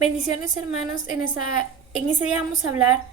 Bendiciones, hermanos. En ese día vamos a hablar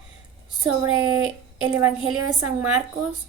sobre el Evangelio de San Marcos,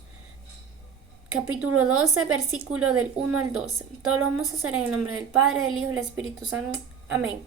capítulo 12, versículo del 1 al 12. Todo lo vamos a hacer en el nombre del Padre, del Hijo y del Espíritu Santo. Amén.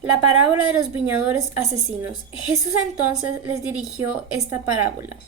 La parábola de los viñadores asesinos. Jesús entonces les dirigió esta parábola.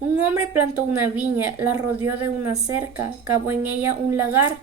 Un hombre plantó una viña, la rodeó de una cerca, cavó en ella un lagar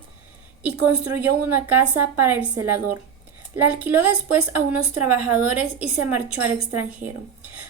y construyó una casa para el celador. La alquiló después a unos trabajadores y se marchó al extranjero.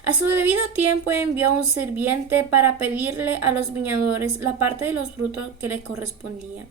A su debido tiempo envió a un sirviente para pedirle a los viñadores la parte de los frutos que les correspondía.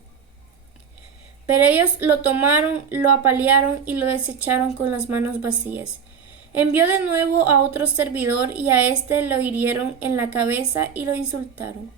Pero ellos lo tomaron, lo apalearon y lo desecharon con las manos vacías. Envió de nuevo a otro servidor y a éste lo hirieron en la cabeza y lo insultaron.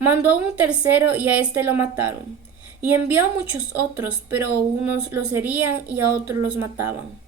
Mandó a un tercero y a éste lo mataron. Y envió a muchos otros, pero a unos los herían y a otros los mataban.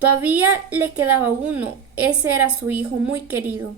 Todavía le quedaba uno, ese era su hijo muy querido.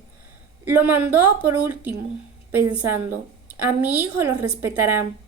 Lo mandó por último, pensando, a mi hijo lo respetarán.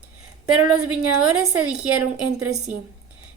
Pero los viñadores se dijeron entre sí,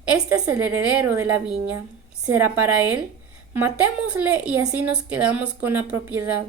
este es el heredero de la viña, ¿será para él? Matémosle y así nos quedamos con la propiedad.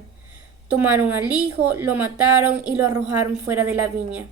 Tomaron al hijo, lo mataron y lo arrojaron fuera de la viña.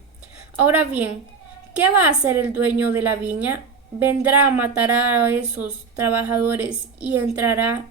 Ahora bien, ¿qué va a hacer el dueño de la viña? Vendrá, matará a esos trabajadores y entregará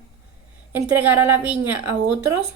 la viña a otros.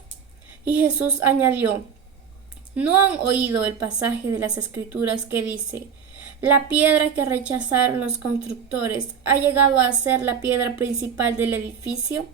Y Jesús añadió, ¿no han oído el pasaje de las Escrituras que dice, la piedra que rechazaron los constructores ha llegado a ser la piedra principal del edificio?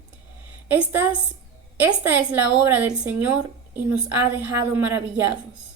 Esta es la obra del Señor y nos ha dejado maravillados.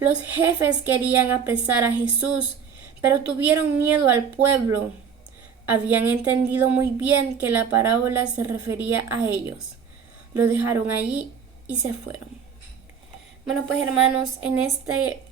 Los jefes querían apresar a Jesús, pero tuvieron miedo al pueblo. Habían entendido muy bien que la parábola se refería a ellos. Lo dejaron allí y se fueron. Bueno, pues hermanos, en este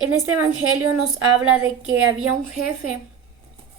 evangelio nos habla de que había un jefe,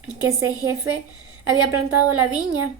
y que ese jefe había plantado la viña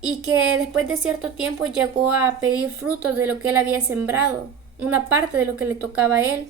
y que después de cierto tiempo llegó a pedir frutos de lo que él había sembrado, una parte de lo que le tocaba a él,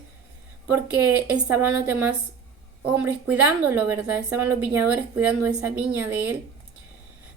porque estaban los demás hombres cuidándolo, ¿verdad? Estaban los viñadores cuidando esa viña de él.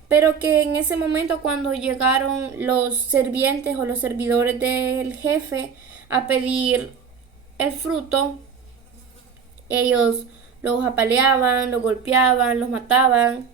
Pero que en ese momento cuando llegaron los sirvientes o los servidores del jefe a pedir el fruto, ellos los apaleaban, los golpeaban, los mataban,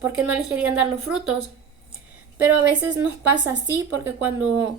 porque no les querían dar los frutos. Pero a veces nos pasa así, porque cuando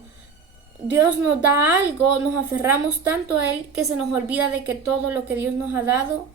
Dios nos da algo, nos aferramos tanto a Él que se nos olvida de que todo lo que Dios nos ha dado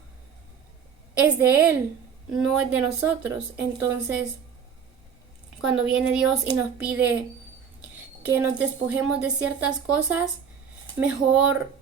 es de Él, no es de nosotros. Entonces, cuando viene Dios y nos pide que nos despojemos de ciertas cosas, mejor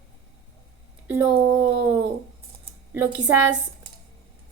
lo quizás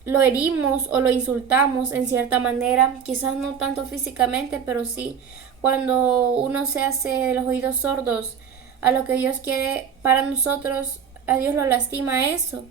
lo herimos o lo insultamos en cierta manera, quizás no tanto físicamente, pero sí cuando uno se hace los oídos sordos a lo que Dios quiere para nosotros, a Dios lo lastima eso.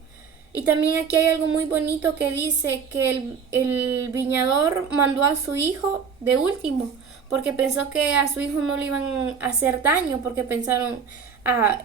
Y también aquí hay algo muy bonito que dice que el viñador mandó a su hijo de último, porque pensó que a su hijo no le iban a hacer daño, porque pensaron,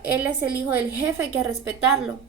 él es el hijo del jefe, hay que respetarlo.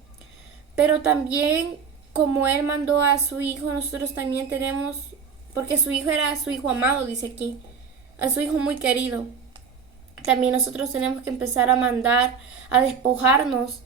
Pero también, como él mandó a su hijo, nosotros también tenemos, porque su hijo era su hijo amado, dice aquí, a su hijo muy querido. También nosotros tenemos que empezar a mandar, a despojarnos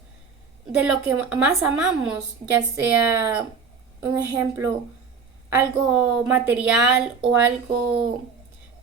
de lo que más amamos, ya sea un ejemplo, algo material o algo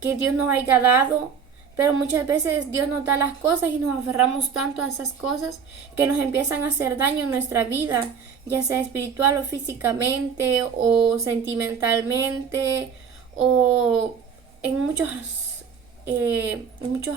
que Dios nos haya dado, pero muchas veces Dios nos da las cosas y nos aferramos tanto a esas cosas que nos empiezan a hacer daño en nuestra vida, ya sea espiritual o físicamente o sentimentalmente o en muchos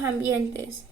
ambientes.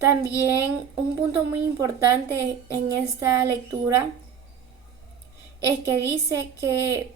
También un punto muy importante en esta lectura es que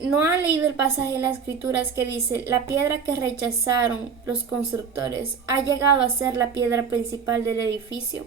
no han leído el pasaje de las escrituras que dice, la piedra que rechazaron los constructores ha llegado a ser la piedra principal del edificio.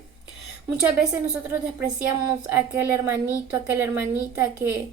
Muchas veces nosotros despreciamos a aquel hermanito, a aquella hermanita que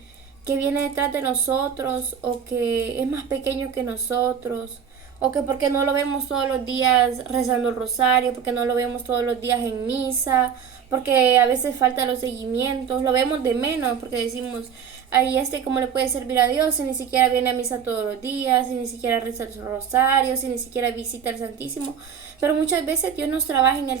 viene detrás de nosotros o que es más pequeño que nosotros, o que porque no lo vemos todos los días rezando el rosario, porque no lo vemos todos los días en misa, porque a veces falta los seguimientos, lo vemos de menos porque decimos, Ahí cómo le puede servir a Dios si ni siquiera viene a misa todos los días, si ni siquiera reza el rosario, si ni siquiera visita el Santísimo. Pero muchas veces Dios nos trabaja en el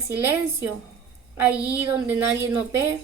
silencio, allí donde nadie nos ve,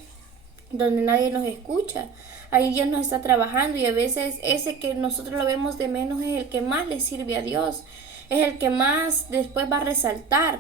donde nadie nos escucha. Ahí Dios nos está trabajando y a veces ese que nosotros lo vemos de menos es el que más le sirve a Dios, es el que más después va a resaltar,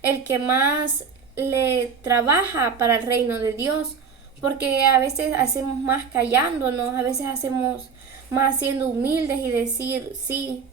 el que más le trabaja para el reino de Dios, porque a veces hacemos más callándonos, a veces hacemos más siendo humildes y decir sí,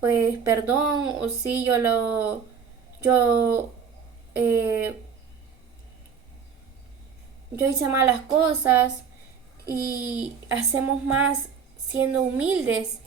pues perdón, o sí yo eh, yo hice malas cosas, y hacemos más siendo humildes.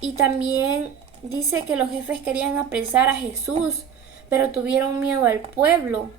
Y también dice que los jefes querían apresar a Jesús, pero tuvieron miedo al pueblo.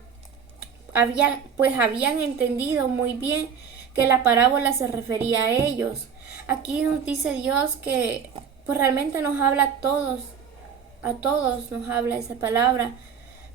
Habían entendido muy bien que la parábola se refería a ellos. Aquí nos dice Dios que pues realmente nos habla a todos nos habla esa palabra.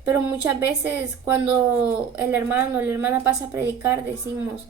Pero muchas veces cuando el hermano o la hermana pasa a predicar decimos,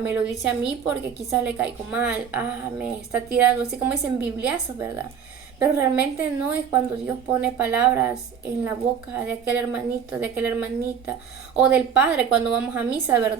me lo dice a mí porque quizás le caigo mal, me está tirando, así como dicen bibliazos, ¿verdad? Pero realmente no es cuando Dios pone palabras en la boca de aquel hermanito, de aquella hermanita, o del padre cuando vamos a misa, ¿verdad?